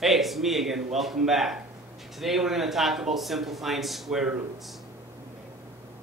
Hey, it's me again. Welcome back. Today we're going to talk about simplifying square roots.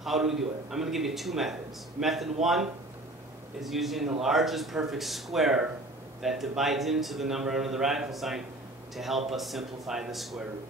How do we do it? I'm going to give you two methods. Method one is using the largest perfect square that divides into the number under the radical sign to help us simplify the square root.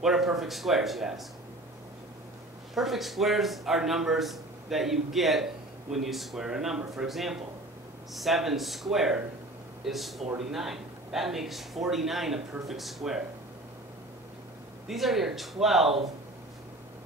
What are perfect squares, you ask? Perfect squares are numbers that you get when you square a number. For example, 7 squared is 49. That makes 49 a perfect square. These are your 12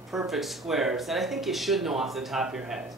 perfect squares that I think you should know off the top of your head.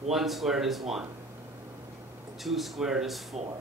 1 squared is 1. 2 squared is 4.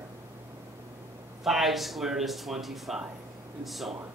5 squared is 25, and so on.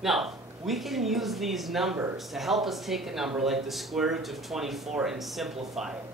Now, we can use these numbers to help us take a number like the square root of 24 and simplify it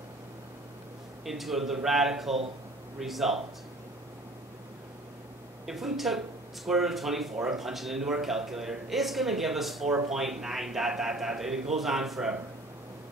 into the radical result. If we took square root of 24 and punch it into our calculator, it's going to give us 4.9 ... and it goes on forever.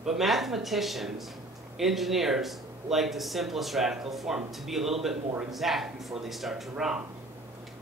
But mathematicians, engineers, like the simplest radical form to be a little bit more exact before they start to round.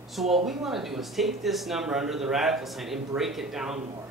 So what we want to do is take this number under the radical sign and break it down more.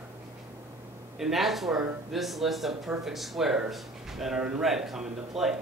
And that's where this list of perfect squares that are in red come into play.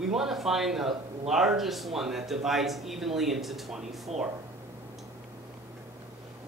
We want to find the largest one that divides evenly into 24.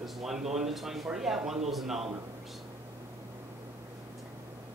Does 1 go into 24? Yeah, 1 goes into all numbers.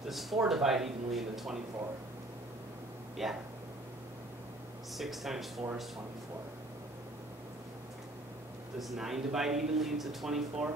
Does 4 divide evenly into 24? Yeah. 6 times 4 is 24. Does 9 divide evenly into 24?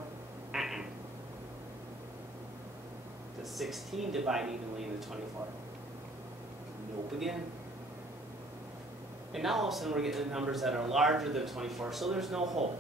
Does 16 divide evenly into 24? Nope again. And now all of a sudden we're getting numbers that are larger than 24, so there's no hope.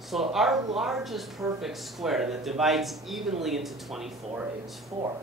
So our largest perfect square that divides evenly into 24 is 4.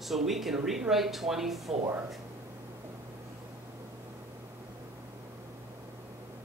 So we can rewrite 24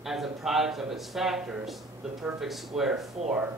as a product of its factors, the perfect square 4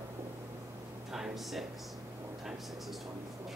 times 6. 4 times 6 is 24.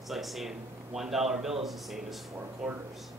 It's like saying $1 bill is the same as 4 quarters.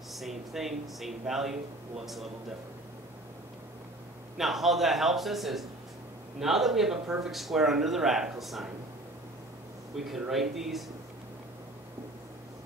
Same thing, same value, looks a little different. Now, how that helps us is, now that we have a perfect square under the radical sign, we could write these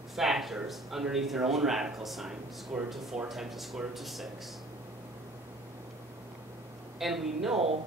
factors underneath their own radical sign, square root of 4 times the square root of 6. And we know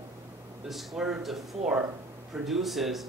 the square root of 4 produces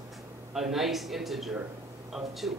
a nice integer of 2.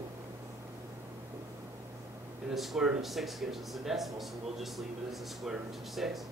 And the square root of 6 gives us a decimal, so we'll just leave it as the square root of 6.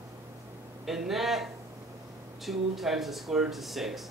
And that 2 times the square root of 6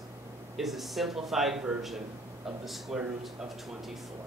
is a simplified version of the square root of 24.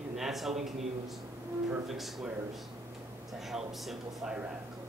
And that's how we can use perfect squares to help simplify radicals.